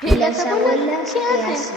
¿Y las abuelas qué hacen? hacen?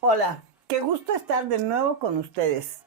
Hola, qué gusto estar de nuevo con ustedes.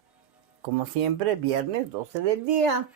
Como siempre, viernes 12 del día,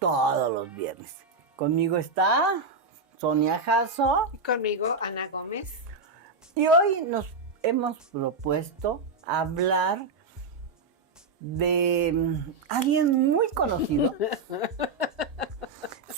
todos los viernes. Conmigo está Sonia Jasso. Y conmigo, Ana Gómez. Y hoy nos hemos propuesto hablar de alguien muy conocido.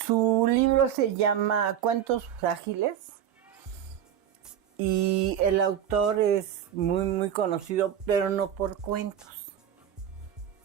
Su libro se llama Cuentos Frágiles. Y el autor es muy conocido, pero no por cuentos.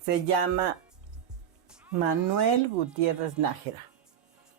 Se llama Manuel Gutiérrez Nájera.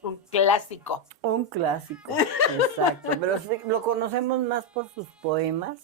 Un clásico. Un clásico, exacto. Pero lo conocemos más por sus poemas.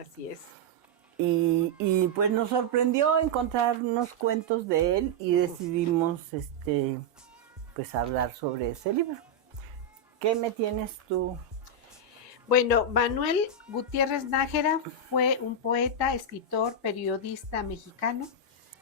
Así es. Y pues nos sorprendió encontrar unos cuentos de él y decidimos pues hablar sobre ese libro. ¿Qué me tienes tú? Bueno, Manuel Gutiérrez Nájera fue un poeta, escritor, periodista mexicano.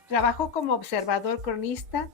Trabajó como observador cronista.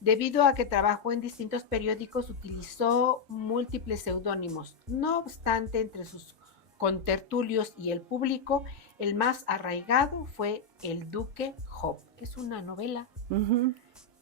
Debido a que trabajó en distintos periódicos, utilizó múltiples seudónimos. No obstante, entre sus contertulios y el público, el más arraigado fue El Duque Job. Es una novela.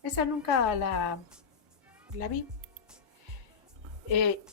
Esa nunca la vi.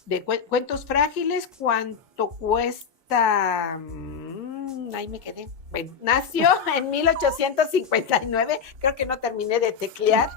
De cuentos frágiles, ¿cuánto cuesta? Ahí me quedé. Bueno, nació en 1859, creo que no terminé de teclear.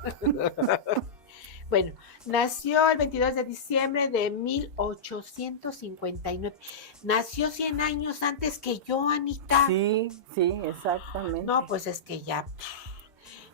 Bueno, nació el 22 de diciembre de 1859. Nació 100 años antes que yo, Anita. Sí, exactamente. No, pues es que ya.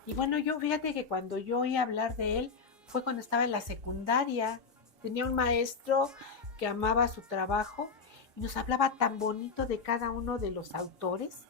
Y bueno, yo fíjate que cuando yo oí hablar de él fue cuando estaba en la secundaria. Tenía un maestro que amaba su trabajo y nos hablaba tan bonito de cada uno de los autores.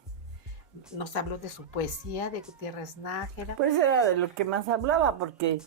Nos habló de su poesía, de Gutiérrez Nájera. Pues era de lo que más hablaba, porque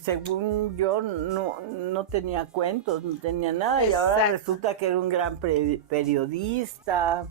según yo no tenía cuentos, no tenía nada. Exacto. Y ahora resulta que era un gran periodista,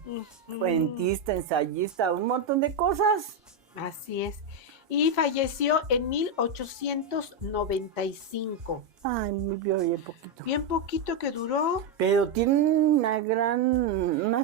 cuentista, ensayista, un montón de cosas. Así es. Y falleció en 1895. Ay, bien poquito. Bien poquito que duró. Pero tiene una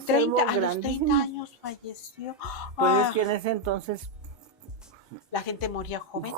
30 años falleció. Pues es que en ese entonces la gente moría joven.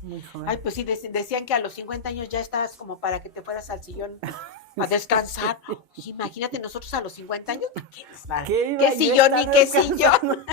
Muy joven. Ay, pues sí, decían que a los 50 años ya estabas como para que te fueras al sillón a descansar. Oye, imagínate, nosotros a los 50 años, ¿qué sillón ni qué sillón?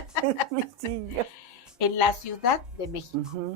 En la Ciudad de México.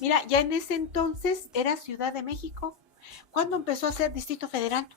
Mira, ya en ese entonces era Ciudad de México. ¿Cuándo empezó a ser Distrito Federal?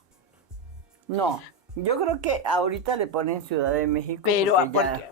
No, yo creo que ahorita le ponen Ciudad de México. Pero,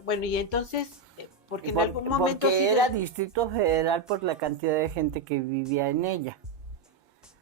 bueno, y entonces, porque en algún momento... Porque era Distrito Federal por la cantidad de gente que vivía en ella.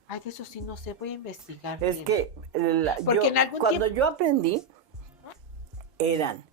Ay, de eso sí no sé, voy a investigar. Es que cuando yo aprendí, eran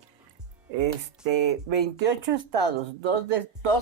28 estados, dos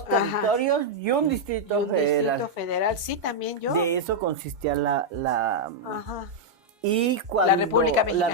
territorios y un distrito federal. Distrito Federal, sí, también yo. De eso consistía la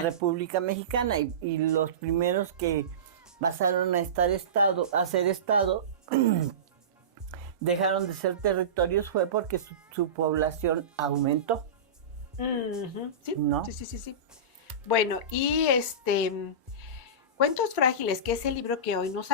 República Mexicana. Y los primeros que pasaron a ser estado dejaron de ser territorios fue porque su población aumentó. Sí, ¿no? Sí. Bueno, y Cuentos Frágiles, que es el libro que hoy nos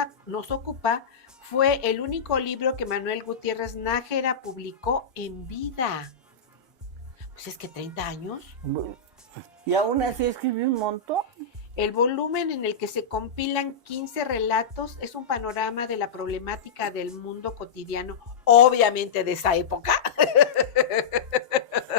ocupa, fue el único libro que Manuel Gutiérrez Nájera publicó en vida. Pues es que 30 años. ¿Y aún así escribió un montón? El volumen en el que se compilan 15 relatos es un panorama de la problemática del mundo cotidiano, obviamente de esa época.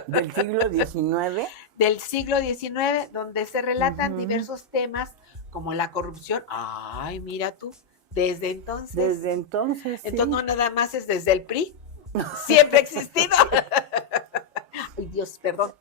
¿Del siglo XIX? Del siglo XIX, donde se relatan diversos temas como la corrupción. Ay, mira tú, desde entonces. Desde entonces, Entonces no nada más es desde el PRI, siempre ha existido. Ay, Dios, perdón,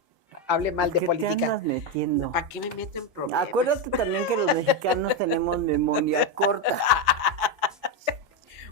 hable mal de política. ¿Qué te andas metiendo? ¿Para qué me meto en problemas? Acuérdate también que los mexicanos tenemos memoria corta.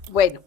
Bueno,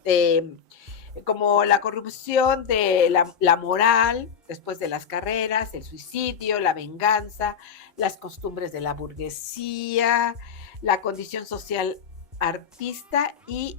como la corrupción de la moral, después de las carreras, el suicidio, la venganza, las costumbres de la burguesía, la condición social artista y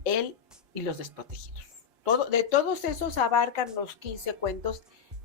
los desprotegidos. De todos esos abarcan los 15 cuentos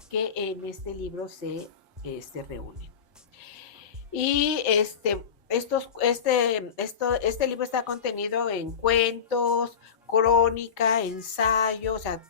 que en este libro se se reúnen. Y este libro está contenido en cuentos, crónica, ensayo, o sea,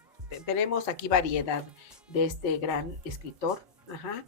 tenemos aquí variedad de este gran escritor. Ajá.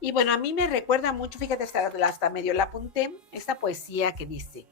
Y bueno, a mí me recuerda mucho, fíjate, hasta medio la apunté, esta poesía que dice,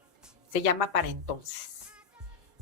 se llama Para entonces.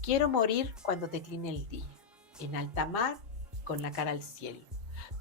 Quiero morir cuando decline el día, en alta mar, con la cara al cielo,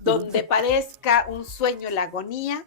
donde parezca un sueño la agonía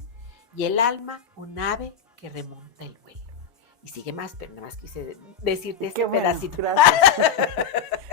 y el alma un ave que remonta el vuelo. Y sigue más, pero nada más quise decirte este pedacito. Gracias.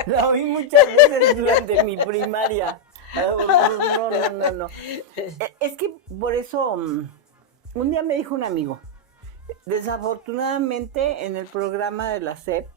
Lo oí muchas veces durante mi primaria. No. Es que por eso, un día me dijo un amigo, desafortunadamente en el programa de la SEP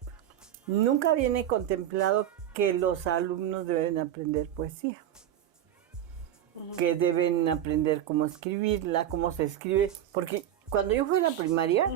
nunca viene contemplado que los alumnos deben aprender poesía, que deben aprender cómo escribirla, cómo se escribe, porque cuando yo fui a la primaria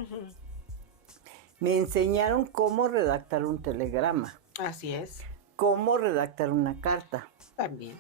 me enseñaron cómo redactar un telegrama. Así es. Cómo redactar una carta. También.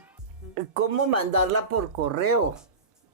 Cómo mandarla por correo.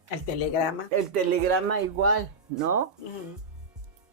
El telegrama. El telegrama igual, ¿no?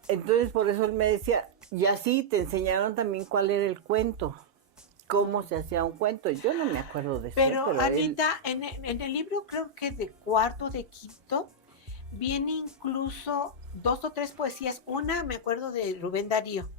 Entonces por eso él me decía, y así te enseñaron también cuál era el cuento, cómo se hacía un cuento. Yo no me acuerdo de eso. Pero Anita, en el libro creo que de cuarto, de quinto, viene incluso 2 o 3 poesías. Una me acuerdo de Rubén Darío.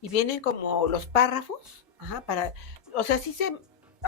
Y vienen como los párrafos, o sea, sí se,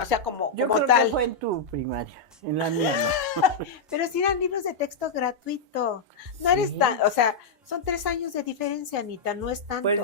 o sea, como yo como creo tal. Que fue en tu primaria, en la mía no. Pero sí eran libros de texto gratuito. No Sí. eres tan, o sea, son 3 años de diferencia, Anita, no es tanto. Pues,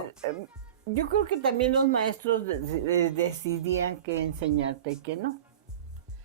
yo creo que también los maestros decidían qué enseñarte y qué no,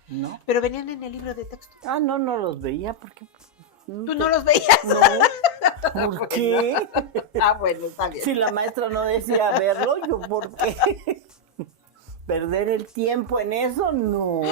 ¿no? Pero venían en el libro de texto. No los veía porque... ¿Tú no los veías? No. ¿Por qué? Bueno, está bien. Si la maestra no decía verlo, ¿yo por qué? ¿Perder el tiempo en eso? No,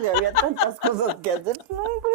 y había tantas cosas que hacer. No, hombre.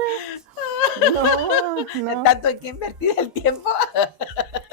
No. ¿Tanto hay que invertir el tiempo?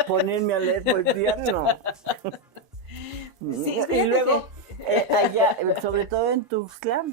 Ponerme a leer poesía, no. Sí, y luego, allá, sobre todo en Tuxtla,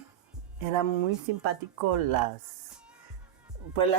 era muy simpático las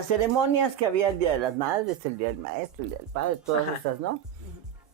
ceremonias que había el Día de las Madres, el Día del Maestro, el Día del Padre, todas esas, ¿no?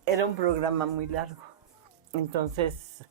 Era un programa muy largo. Entonces,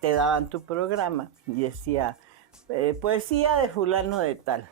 te daban tu programa y decía, poesía de fulano de tal,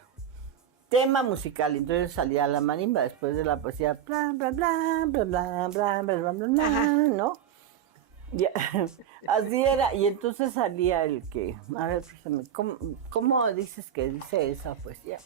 tema musical. Entonces salía la marimba después de la poesía, bla, bla, bla, bla, bla, bla, bla, bla, bla, bla, ¿no? Y, así era. Y entonces salía el que, a ver, ¿cómo dices que dice esa poesía?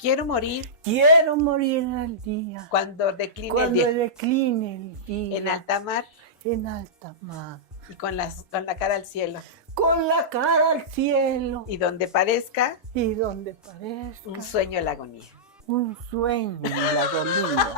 Quiero morir al día. cuando decline Cuando el día. decline el día. En alta mar. En alta mar. Y con la cara al cielo. Con la cara al cielo. Y donde parezca. Y donde parezca. Un sueño en la agonía. Un sueño en la agonía.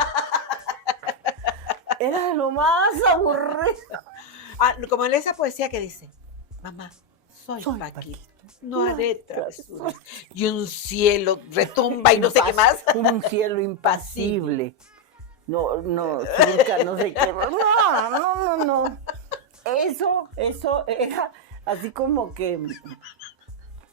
Era lo más aburrido. Como en esa poesía que dice, mamá, soy Paquito. No haré travesuras. Y un cielo retumba y no sé qué más. Un cielo impasible. No, nunca, no sé qué. No. Eso era así como que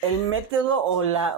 el método o la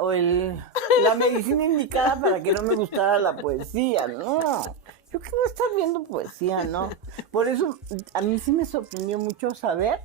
medicina indicada para que no me gustara la poesía, no. Yo qué voy a estar viendo poesía, ¿no? Por eso a mí sí me sorprendió mucho saber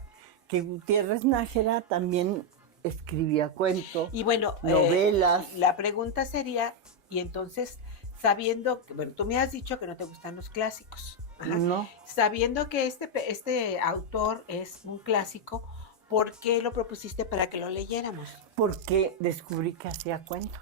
que Gutiérrez Nájera también escribía cuentos, y bueno, novelas. La pregunta sería, y entonces, sabiendo, bueno, tú me has dicho que no te gustan los clásicos. No. Sabiendo que este autor es un clásico, ¿por qué lo propusiste para que lo leyéramos? Porque descubrí que hacía cuento.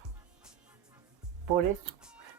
Por eso.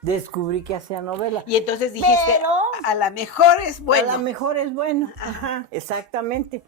Descubrí que hacía novela. Y entonces dijiste, pero, a lo mejor es bueno. A lo mejor es bueno. Ajá, exactamente.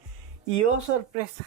Y oh, sorpresa.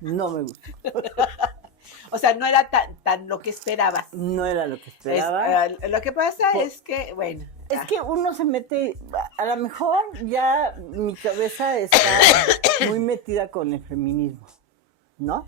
No me gustó. O sea, no era tan lo que esperabas. No era lo que esperaba. Lo que pasa es que, bueno. Es que uno se mete, a lo mejor ya mi cabeza está muy metida con el feminismo, ¿no?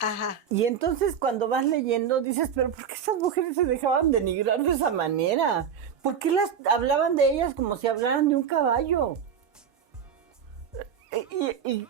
Ajá. Y entonces cuando vas leyendo dices, pero ¿por qué esas mujeres se dejaban denigrar de esa manera? ¿Por qué hablaban de ellas como si hablaran de un caballo?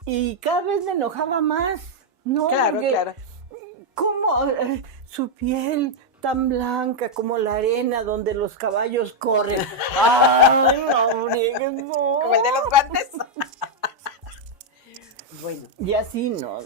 Y cada vez me enojaba más, ¿no? Claro, porque, claro. ¿Cómo su piel tan blanca como la arena donde los caballos corren? ¡Ay, no, no! Como el de los guantes. Bueno, Y así no.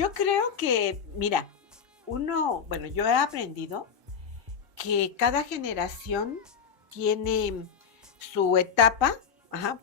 yo creo que, mira, yo he aprendido que cada generación tiene su etapa,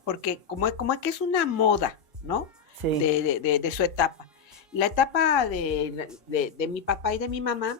porque como que es una moda, ¿no? Sí. De su etapa. La etapa de mi papá y de mi mamá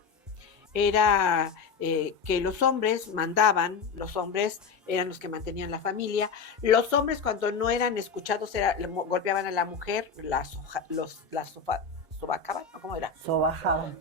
era que los hombres mandaban, los hombres eran los que mantenían la familia, los hombres cuando no eran escuchados golpeaban a la mujer, sobacaban, ¿no? ¿Cómo era?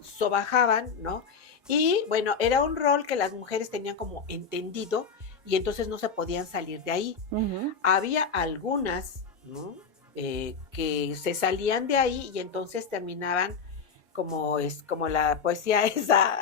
Sobajaban, ¿no? Y bueno, era un rol que las mujeres tenían como entendido y entonces no se podían salir de ahí. Uh-huh. Había algunas, ¿no? Que se salían de ahí y entonces terminaban como la poesía esa,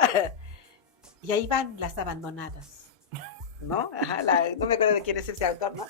y ahí van las abandonadas, ¿no? No me acuerdo de quién es ese autor, ¿no?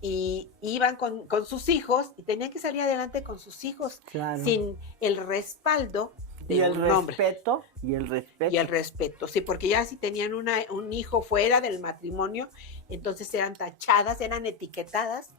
Y iban con sus hijos y tenían que salir adelante con sus hijos, claro, sin el respaldo de un hombre. Y el respeto, sí, porque ya si tenían un hijo fuera del matrimonio, entonces eran tachadas, eran etiquetadas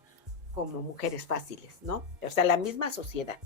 como mujeres fáciles, ¿no? O sea, la misma sociedad.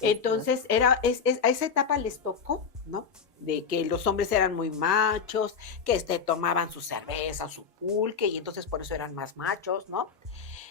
Entonces, a esa etapa les tocó, ¿no? De que los hombres eran muy machos, que tomaban su cerveza, su pulque, y entonces por eso eran más machos, ¿no?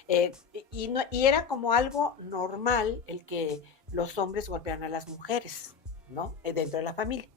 Y era como algo normal el que los hombres golpearan a las mujeres, ¿no? Dentro de la familia.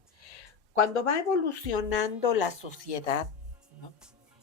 Cuando va evolucionando la sociedad, ¿no?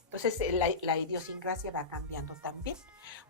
Entonces la idiosincrasia va cambiando también.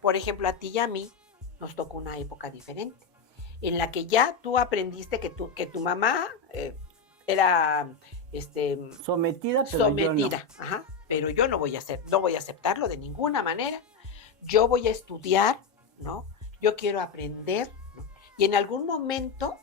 Por ejemplo, a ti y a mí nos tocó una época diferente, en la que ya tú aprendiste que tu mamá era sometida, pero yo no voy a aceptarlo de ninguna manera. Yo voy a estudiar, ¿no? Yo quiero aprender, ¿no? Y en algún momento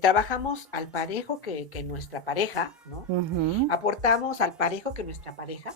trabajamos al parejo que nuestra pareja, ¿no? Uh-huh. Aportamos al parejo que nuestra pareja,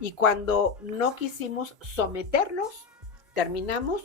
y cuando no quisimos someternos, terminamos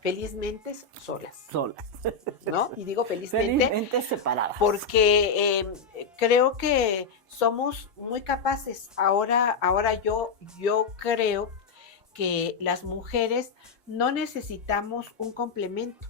felizmente solas, ¿no? Y digo felizmente separadas. Porque creo que somos muy capaces. Ahora yo creo que las mujeres no necesitamos un complemento,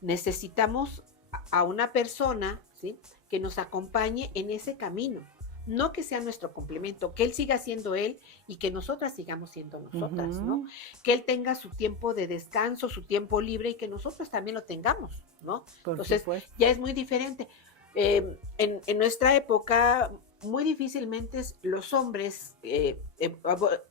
necesitamos a una persona, ¿sí?, que nos acompañe en ese camino, no que sea nuestro complemento, que él siga siendo él y que nosotras sigamos siendo nosotras, uh-huh, ¿no? Que él tenga su tiempo de descanso, su tiempo libre, y que nosotros también lo tengamos, ¿no? Entonces, ya es muy diferente. En nuestra época, muy difícilmente los hombres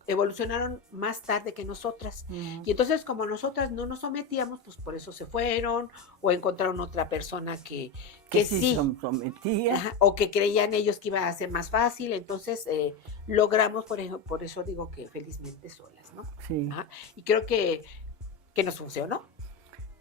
evolucionaron más tarde que nosotras. Y entonces, como nosotras no nos sometíamos, pues por eso se fueron o encontraron otra persona que sí sometía. O que creían ellos que iba a ser más fácil. Entonces, logramos, por eso digo que felizmente solas, ¿no? Sí. Y creo que nos funcionó.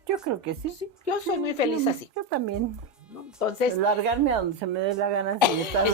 Yo creo que sí. Yo soy muy feliz así. Yo también. ¿No? Entonces, largarme a donde se me dé la gana, si me estás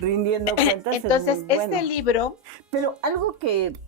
rindiendo cuentas. Entonces, es bueno. libro. Pero algo que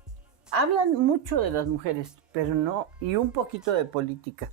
hablan mucho de las mujeres, pero no, y un poquito de política.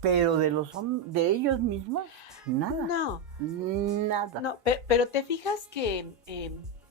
Pero de ellos mismos, nada. No. Nada. No, pero te fijas que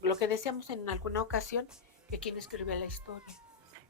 lo que decíamos en alguna ocasión, que quién escribe la historia.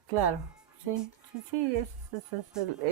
Claro, sí.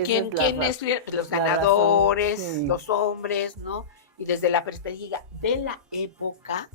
¿Quién es los ganadores, sí, los hombres, ¿no? Y desde la perspectiva de la época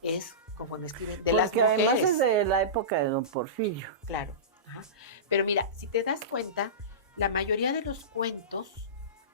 es como me escriben de las mujeres. Porque además es de la época de don Porfirio. Claro. Ajá. Pero mira, si te das cuenta, la mayoría de los cuentos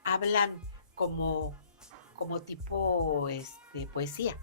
hablan como tipo poesía.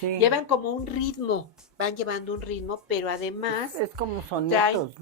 Sí. Llevan como un ritmo, van llevando un ritmo, pero además es como sonetos,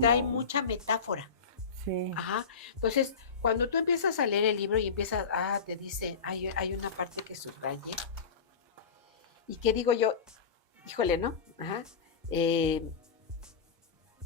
trae mucha metáfora. Sí. Ajá. Entonces, cuando tú empiezas a leer el libro y empiezas, te dice, hay una parte que subraye. ¿Y qué digo yo? Híjole, ¿no? Ajá.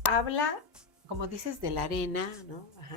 Habla, como dices, de la arena, ¿no? Ajá.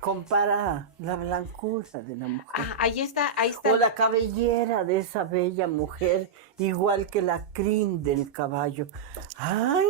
Compara la blancura de la mujer. Ahí está. O la cabellera de esa bella mujer, igual que la crin del caballo. ¡Ay!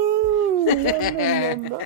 No.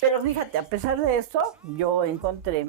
Pero fíjate, a pesar de eso, yo encontré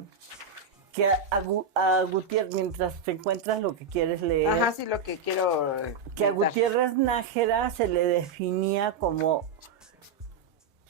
que a Gutiérrez, mientras te encuentras lo que quieres leer, Ajá, sí, lo que quiero que a comentar. Gutiérrez Nájera se le definía como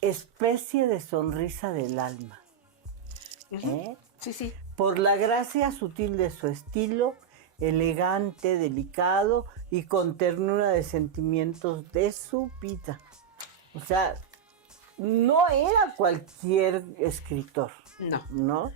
especie de sonrisa del alma. Ujú. Sí, sí. Por la gracia sutil de su estilo, elegante, delicado y con ternura de sentimientos de su vida. O sea, no era cualquier escritor, No. ¿no?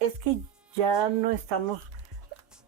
Es que ya no estamos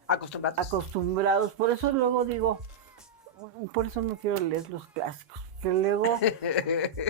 acostumbrados. Por eso luego digo, por eso no quiero leer los clásicos, que luego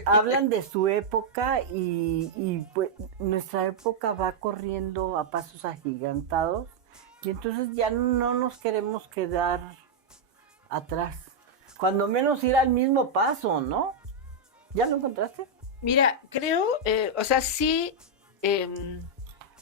hablan de su época y pues nuestra época va corriendo a pasos agigantados y entonces ya no nos queremos quedar atrás. Cuando menos ir al mismo paso, ¿no? ¿Ya lo encontraste? Mira, creo, o sea, sí,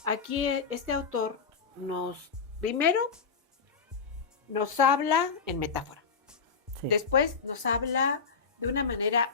aquí este autor primero nos habla en metáfora, Sí. después nos habla de una manera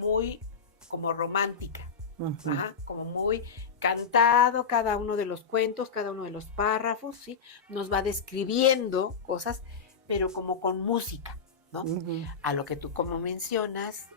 muy como romántica, Ujú. ajá, como muy cantado cada uno de los cuentos, cada uno de los párrafos, ¿sí? Nos va describiendo cosas, pero como con música, ¿no? Ujú. A lo que tú como mencionas,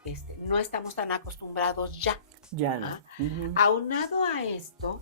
no estamos tan acostumbrados ya. Ya no. ¿Ah? Ujú. Aunado a esto,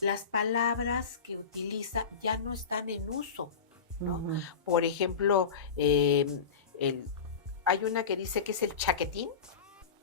las palabras que utiliza ya no están en uso, ¿no? Ujú. Por ejemplo, hay una que dice que es el chaquetín,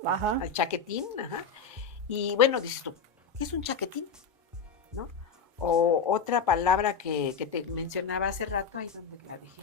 Ajá. el chaquetín, ajá. Y bueno, dices tú, ¿qué es un chaquetín? ¿No? O otra palabra que te mencionaba hace rato, ahí donde la dejé.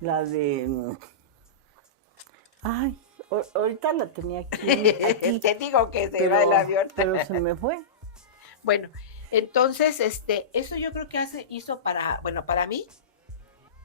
La de... Ay, ahorita la tenía aquí, Te digo que se va el avión. pero se me fue. Bueno, entonces, eso yo creo que hizo para mí,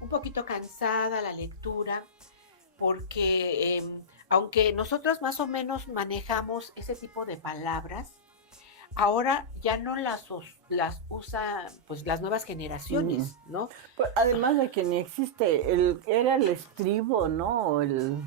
un poquito cansada la lectura, porque aunque nosotros más o menos manejamos ese tipo de palabras, ahora ya no las usa pues las nuevas generaciones, ¿no? Pues, además de que ni existe, era el estribo, ¿no? O de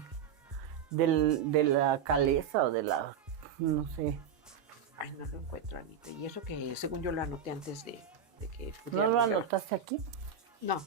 la caleza o de la, no sé. Ay, no lo encuentro, Anita. Y eso que según yo lo anoté antes de que ¿No lo anotaste aquí? No.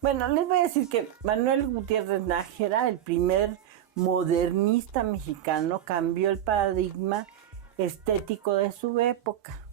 Bueno, les voy a decir que Manuel Gutiérrez Nájera, el primer modernista mexicano, cambió el paradigma estético de su época.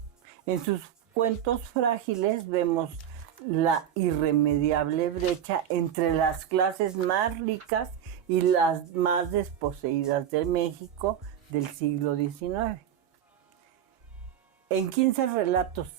En sus cuentos frágiles vemos la irremediable brecha entre las clases más ricas y las más desposeídas de México del siglo XIX. En 15 relatos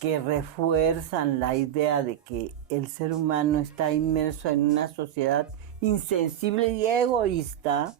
que refuerzan la idea de que el ser humano está inmerso en una sociedad insensible y egoísta,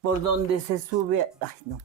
por donde se sube... Ay, no.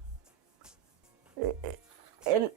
Él,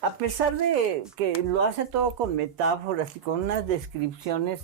a pesar de que lo hace todo con metáforas y con unas descripciones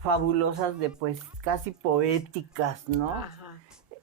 fabulosas de pues casi poéticas, ¿no? Ajá.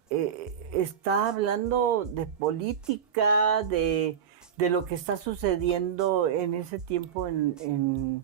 Está hablando de política, de lo que está sucediendo en ese tiempo en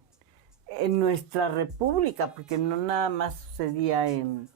nuestra república, porque no nada más sucedía en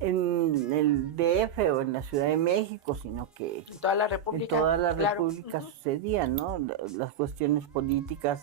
el DF o en la Ciudad de México, sino que En toda la República. en toda la claro. República Uh-huh. sucedía, ¿no? Las cuestiones políticas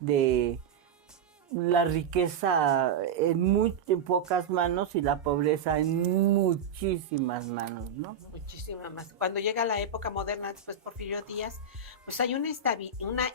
de la riqueza en pocas manos y la pobreza en muchísimas manos, ¿no? Muchísima más. Cuando llega la época moderna, después Porfirio Díaz, pues hay una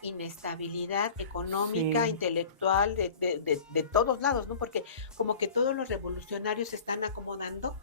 inestabilidad económica, Sí. intelectual, de todos lados, ¿no? Porque como que todos los revolucionarios se están acomodando,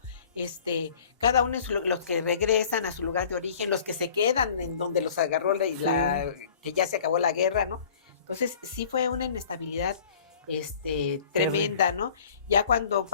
cada uno es los que regresan a su lugar de origen, los que se quedan en donde los agarró que ya se acabó la guerra, ¿no? Entonces sí fue una inestabilidad tremenda, ¿no? Ya cuando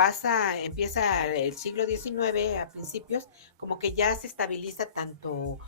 empieza el siglo XIX a principios, como que ya se estabiliza tanto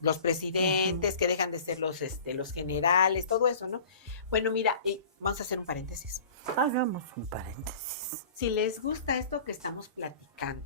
los presidentes, que dejan de ser los generales, todo eso, ¿no? Bueno, mira, vamos a hacer un paréntesis. Hagamos un paréntesis. Si les gusta esto que estamos platicando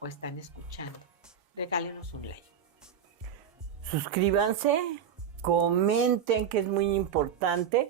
o están escuchando, regálenos un like. Suscríbanse, comenten, que es muy importante,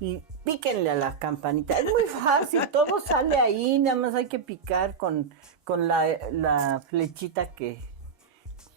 y píquenle a la campanita. Es muy fácil, todo sale ahí, nada más hay que picar con la flechita que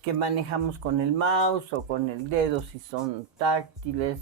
que manejamos con el mouse o con el dedo si son táctiles.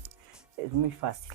Es muy fácil.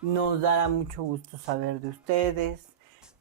Nos dará mucho gusto saber de ustedes,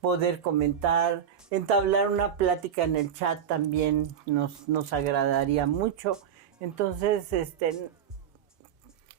poder comentar, entablar una plática en el chat también nos agradaría mucho. Entonces,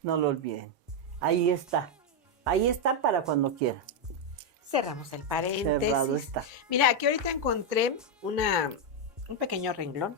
no lo olviden. Ahí está para cuando quieran. Cerramos el paréntesis. Cerrado está. Mira, aquí ahorita encontré un pequeño renglón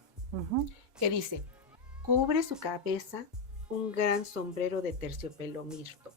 que dice, cubre su cabeza un gran sombrero de terciopelo mirto,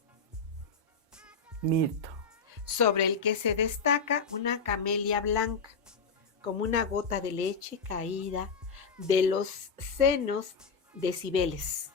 sobre el que se destaca una camelia blanca, como una gota de leche caída de los senos de Cibeles.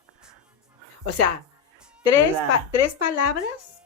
O sea, tres palabras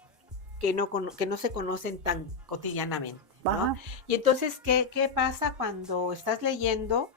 que no se conocen tan cotidianamente, ¿no? Ajá. Y entonces, ¿qué pasa cuando estás leyendo?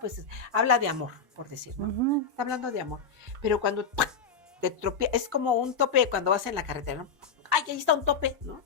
Pues habla de amor, por decir, ¿no? Está hablando de amor. Pero cuando te tropiezas, es como un tope cuando vas en la carretera, ¿no? ¡Ay, ahí está un tope! ¿no?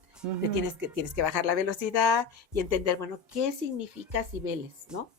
Tienes que bajar la velocidad y entender, bueno, ¿qué significa Cibeles, no?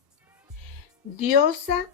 Diosa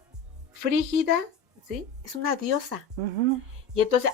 frígida, ¿sí? Es una diosa. Y entonces,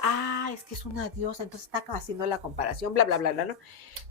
es que es una diosa, entonces está haciendo la comparación, bla, bla, bla, bla, ¿no?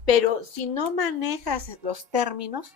Pero si no manejas los términos,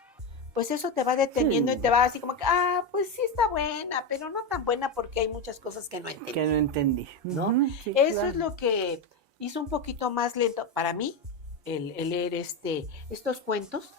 pues eso te va deteniendo y te va así como que, pues sí está buena, pero no tan buena porque hay muchas cosas que no entendí. ¿no? Sí, Eso claro. es lo que hizo un poquito más lento para mí el leer estos cuentos,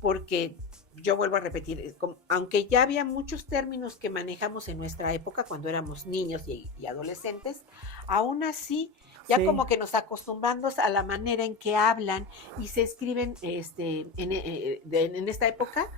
porque yo vuelvo a repetir, aunque ya había muchos términos que manejamos en nuestra época cuando éramos niños y adolescentes, aún así ya como que nos acostumbramos a la manera en que hablan y se escriben en esta época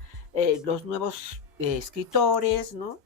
los nuevos escritores, ¿no?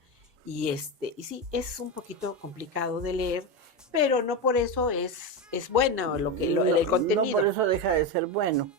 Y sí, es un poquito complicado de leer, pero no por eso es bueno el contenido. No por eso deja de ser bueno.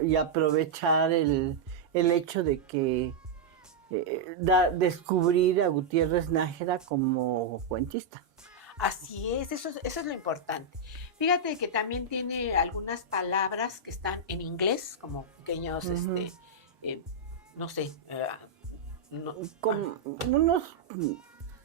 Y aprovechar el hecho de que descubrir a Gutiérrez Nájera como cuentista. Así es, eso es lo importante. Fíjate que también tiene algunas palabras que están en inglés, como pequeños, no sé, con unos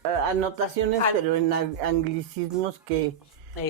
anotaciones, pero en anglicismos que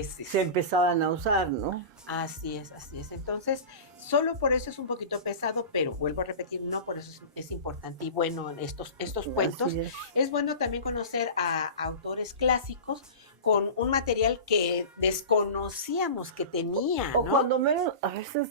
se empezaban a usar, ¿no? Así es. Entonces, solo por eso es un poquito pesado, pero vuelvo a repetir, no por eso es importante y bueno estos cuentos. Es bueno también conocer a autores clásicos con un material que desconocíamos que tenía, ¿no? O cuando menos, a veces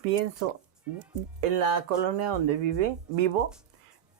pienso, en la colonia donde vivo,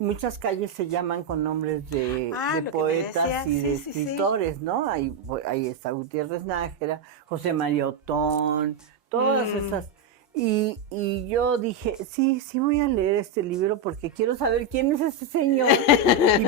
muchas calles se llaman con nombres de poetas y de escritores, ¿no? Ahí está Gutiérrez Nájera, José María Otón, todas esas. Y yo dije, sí voy a leer este libro porque quiero saber quién es ese señor y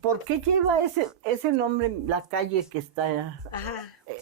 por qué lleva ese nombre en la calle que está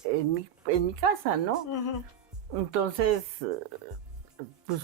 en mi casa, ¿no? Entonces, pues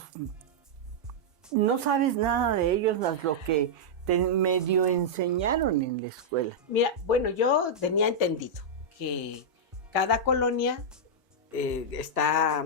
no sabes nada de ellos más lo que te medio enseñaron en la escuela. Mira, bueno, yo tenía entendido que cada colonia está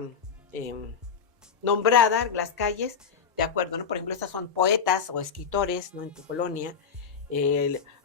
nombrada, las calles, de acuerdo, ¿no? Por ejemplo, estas son poetas o escritores, ¿no? En tu colonia.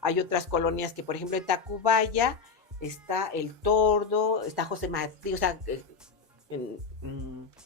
Hay otras colonias que, por ejemplo, en Tacubaya está El Tordo, está José Martí, o sea,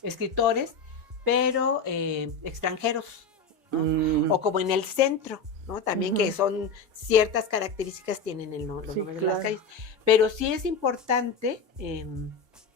escritores, pero extranjeros, ¿no? O como en el centro, ¿no? También que son ciertas características tienen los nombres de las calles. Pero sí es importante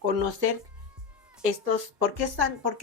conocer ¿por qué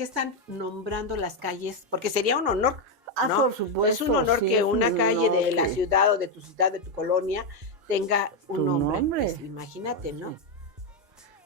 están nombrando las calles? Porque sería un honor, ¿no? Por supuesto. Es un honor que una calle de la ciudad o de tu ciudad, de tu colonia, tenga un nombre. Pues, imagínate, ¿no?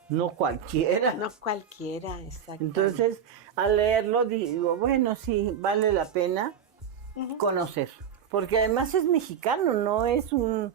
No cualquiera. No cualquiera, exacto. Entonces, al leerlo digo, bueno, sí, vale la pena conocer. Porque además es mexicano, no es un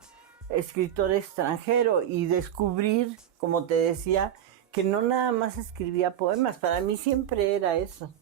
escritor extranjero. Y descubrir, como te decía, que no nada más escribía poemas. Para mí siempre era eso.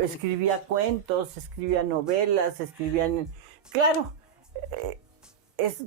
Escribía cuentos, escribía novelas, Claro,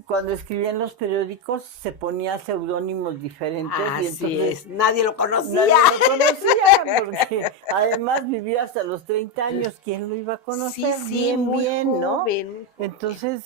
cuando escribía en los periódicos se ponía seudónimos diferentes. Y entonces nadie lo conocía. Nadie lo conocía, porque además vivía hasta los 30 años. ¿Quién lo iba a conocer? Sí, muy bien, joven, ¿no? Entonces,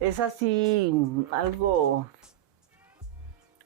es así algo,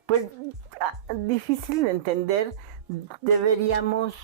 pues, difícil de entender. Deberíamos,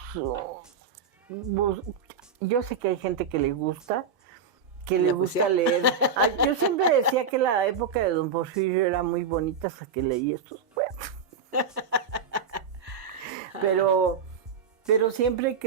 yo sé que hay gente que le gusta leer. Yo siempre decía que la época de Don Porfirio era muy bonita hasta que leí estos cuentos. Pero siempre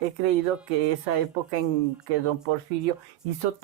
he creído que esa época en que Don Porfirio hizo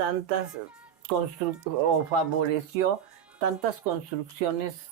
o favoreció tantas construcciones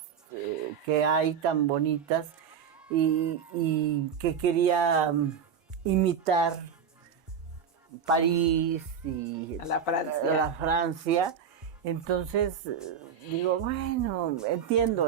que hay tan bonitas y que quería imitar París y A la Francia. Entonces, digo, bueno, entiendo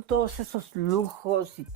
todos esos lujos y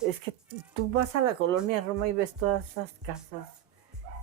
es que tú vas a la colonia Roma y ves todas esas casas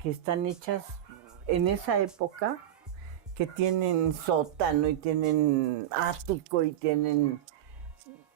que están hechas en esa época, que tienen sótano y tienen ático y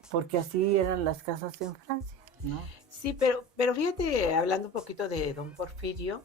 porque así eran las casas en Francia, ¿no? Sí, pero fíjate, hablando un poquito de Don Porfirio,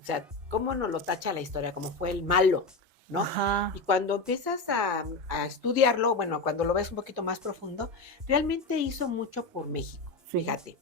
o sea, cómo nos lo tacha la historia, como fue el malo, ¿no? Ajá. Y cuando empiezas a estudiarlo, bueno, cuando lo ves un poquito más profundo, realmente hizo mucho por México. Sí. Fíjate,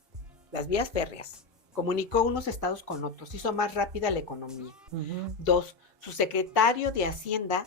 las vías férreas, comunicó unos estados con otros, hizo más rápida la economía. Uh-huh. 2, su secretario de Hacienda,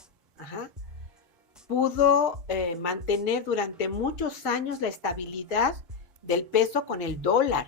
pudo mantener durante muchos años la estabilidad del peso con el dólar.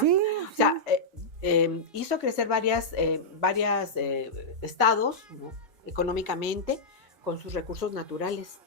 Sí, o sea, hizo crecer varias estados, ¿no? Económicamente con sus recursos naturales.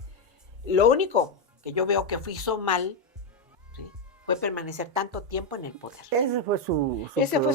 Lo único que yo veo que hizo mal, ¿sí?, fue permanecer tanto tiempo en el poder. Ese fue su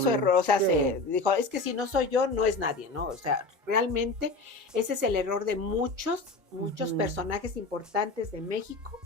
error. O sea, sí. Se dijo, es que si no soy yo, no es nadie, ¿no? O sea, realmente ese es el error de muchos uh-huh. personajes importantes de México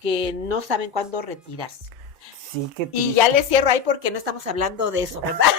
que no saben cuándo retirarse. Sí, qué triste. Y ya les cierro ahí porque no estamos hablando de eso, ¿verdad?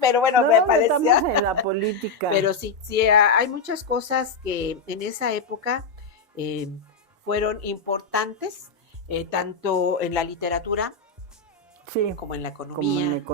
Pero bueno, no, me parecía. Estamos en la política. Pero sí, hay muchas cosas que en esa época fueron importantes, tanto en la literatura, sí, como en la economía,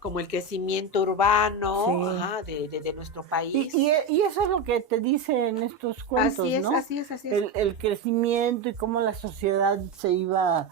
como el crecimiento urbano, sí, de nuestro país. Y eso es lo que te dice en estos cuentos, así es, ¿no? Así es. El crecimiento y cómo la sociedad se iba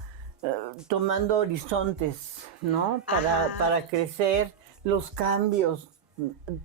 tomando horizontes, ¿no? Para crecer, los cambios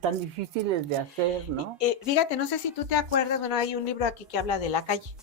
tan difíciles de hacer, ¿no? Fíjate, no sé si tú te acuerdas, bueno, hay un libro aquí que habla de la calle.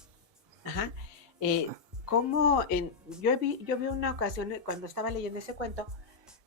Yo vi una ocasión cuando estaba leyendo ese cuento,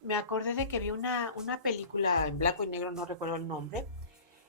me acordé de que vi una película en blanco y negro, no recuerdo el nombre,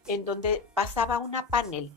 en donde pasaba una panel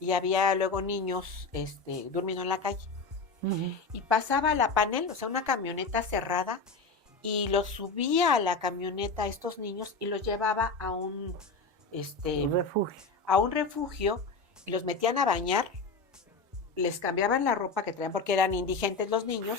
y había luego niños durmiendo en la calle. Uh-huh. Y pasaba la panel, o sea, una camioneta cerrada, y los subía a la camioneta a estos niños y los llevaba a un refugio y los metían a bañar, les cambiaban la ropa que traían porque eran indigentes los niños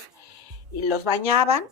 y los bañaban,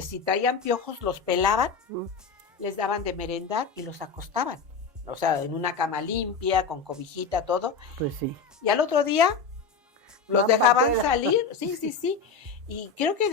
si traían piojos los pelaban, les daban de merendar y los acostaban, o sea, en una cama limpia, con cobijita, todo. Pues sí. Y al otro día los dejaban salir, sí. Y creo que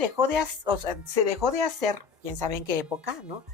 se dejó de hacer, quién sabe en qué época, ¿no?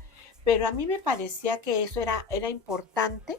Pero a mí me parecía que eso era importante,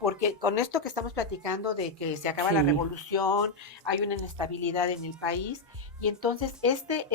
porque con esto que estamos platicando de que se acaba la revolución, hay una inestabilidad en el país, y entonces este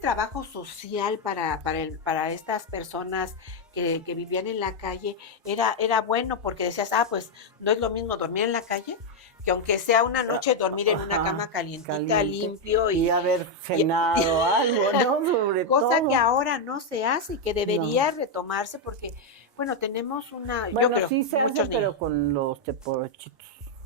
trabajo social para estas personas que vivían en la calle era bueno, porque decías, pues no es lo mismo dormir en la calle que aunque sea una noche dormir en una cama calientita, limpio y haber cenado algo, ¿no? Sobre cosa todo. que ahora no se hace y que debería retomarse, porque bueno, tenemos yo creo, sí se hace, niños. Pero con los teporochitos.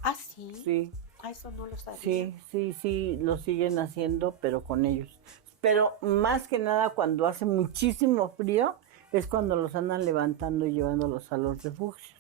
¿Ah, sí? Sí. Eso no lo sabía. Sí, lo siguen haciendo, pero con ellos. Pero más que nada cuando hace muchísimo frío, es cuando los andan levantando y llevándolos a los refugios.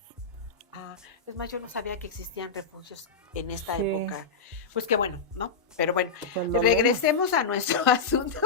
Es más, yo no sabía que existían refugios en esta época. Pues qué bueno, ¿no? Pero bueno, regresemos a nuestro asunto.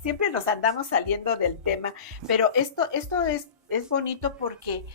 Siempre nos andamos saliendo del tema, pero esto es bonito porque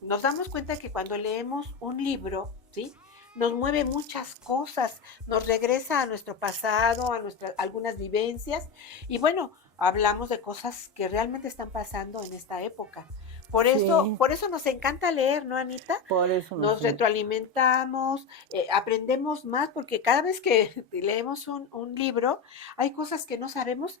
nos damos cuenta que cuando leemos un libro, ¿sí?, nos mueve muchas cosas, nos regresa a nuestro pasado, a algunas vivencias, y bueno, hablamos de cosas que realmente están pasando en esta época. Por Sí. eso nos encanta leer, ¿no, Anita? Por eso Nos retroalimentamos, aprendemos más, porque cada vez que leemos un libro, hay cosas que no sabemos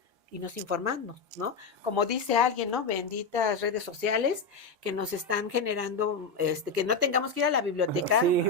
y nos informamos, ¿no? Como dice alguien, ¿no? Benditas redes sociales que nos están generando, que no tengamos que ir a la biblioteca. Sí,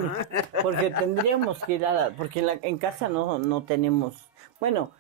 porque tendríamos que ir porque en casa no tenemos, bueno,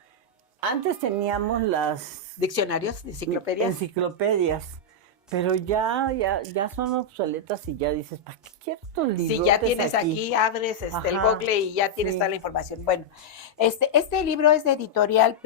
antes teníamos las Diccionarios, enciclopedias. enciclopedias, pero ya son obsoletas y ya dices, ¿para qué quiero estos libros? Si ya tienes aquí, abres el Google y ya tienes toda la información. Bueno, este libro es de editorial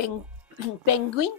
Penguin,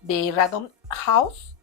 de Random House,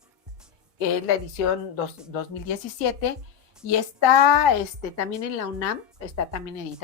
que es la edición 2017, y está también en la UNAM, está también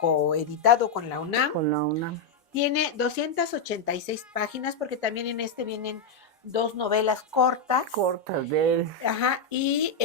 coeditado con la UNAM. Con la UNAM. Tiene 286 páginas, porque también en vienen 2 novelas cortas. Cortas de él. Ajá, y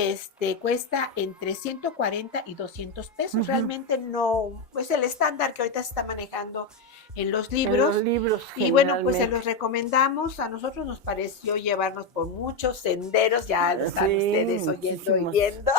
cuesta entre 140 y 200 pesos. Realmente no, pues el estándar que ahorita se está manejando en los libros. En los libros, y bueno, pues se los recomendamos. A nosotros nos pareció llevarnos por muchos senderos, ya lo están ustedes oyendo y viendo.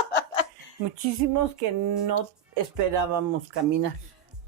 Muchísimos que no esperábamos caminar.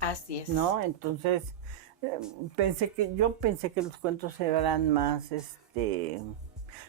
Así es. ¿No? Entonces, yo pensé que los cuentos eran más,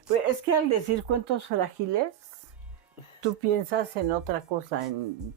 pues es que al decir cuentos frágiles, tú piensas en otra cosa, en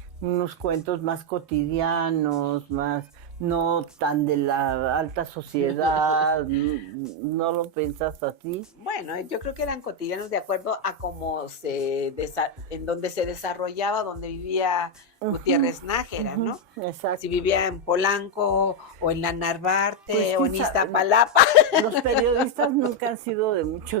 unos cuentos más cotidianos, más, no tan de la alta sociedad, ¿no lo pensas así? Bueno, yo creo que eran cotidianos de acuerdo a cómo en donde se desarrollaba, donde vivía Gutiérrez Nájera, ¿no? Exacto. Si vivía en Polanco o en la Narvarte Pues o en Iztapalapa. Los periodistas nunca han sido de mucho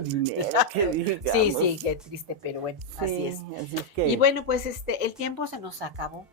dinero, que digamos. Sí, qué triste, pero bueno, Sí, así es. Así es que... Y bueno, pues el tiempo se nos acabó,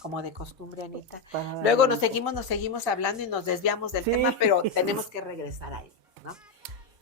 como de costumbre, Anita. Luego nos seguimos hablando y nos desviamos del tema, pero tenemos que regresar a él, ¿no?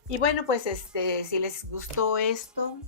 Y bueno, pues si les gustó esto,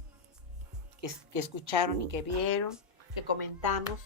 que escucharon y que vieron, que comentamos,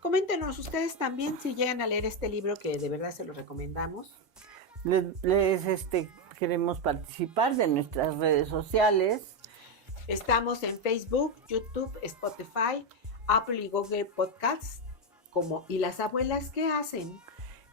coméntenos ustedes también si llegan a leer este libro, que de verdad se lo recomendamos. Les queremos participar de nuestras redes sociales. Estamos en Facebook, YouTube, Spotify, Apple y Google Podcasts, como ¿Y las abuelas qué hacen?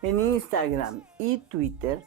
En Instagram y Twitter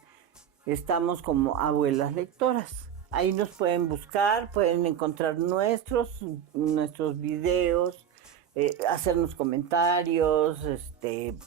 estamos como Abuelas Lectoras. Ahí nos pueden buscar, pueden encontrar nuestros videos, hacernos comentarios,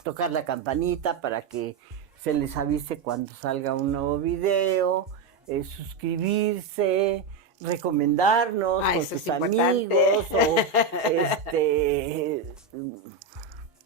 tocar la campanita para que se les avise cuando salga un nuevo video, suscribirse, recomendarnos con sus amigos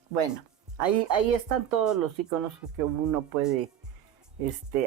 bueno, ahí están todos los iconos que uno puede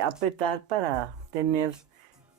apretar para tener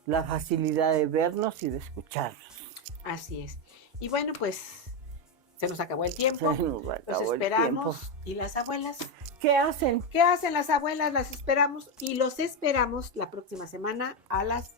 la facilidad de vernos y de escucharnos. Así es. Y bueno, pues se nos acabó el tiempo. Los esperamos. ¿Y las abuelas? ¿Qué hacen? ¿Qué hacen las abuelas? Las esperamos y los esperamos la próxima semana a las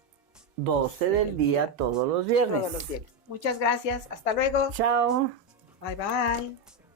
12 del día todos los viernes. Muchas gracias. Hasta luego. Chao. Bye, bye.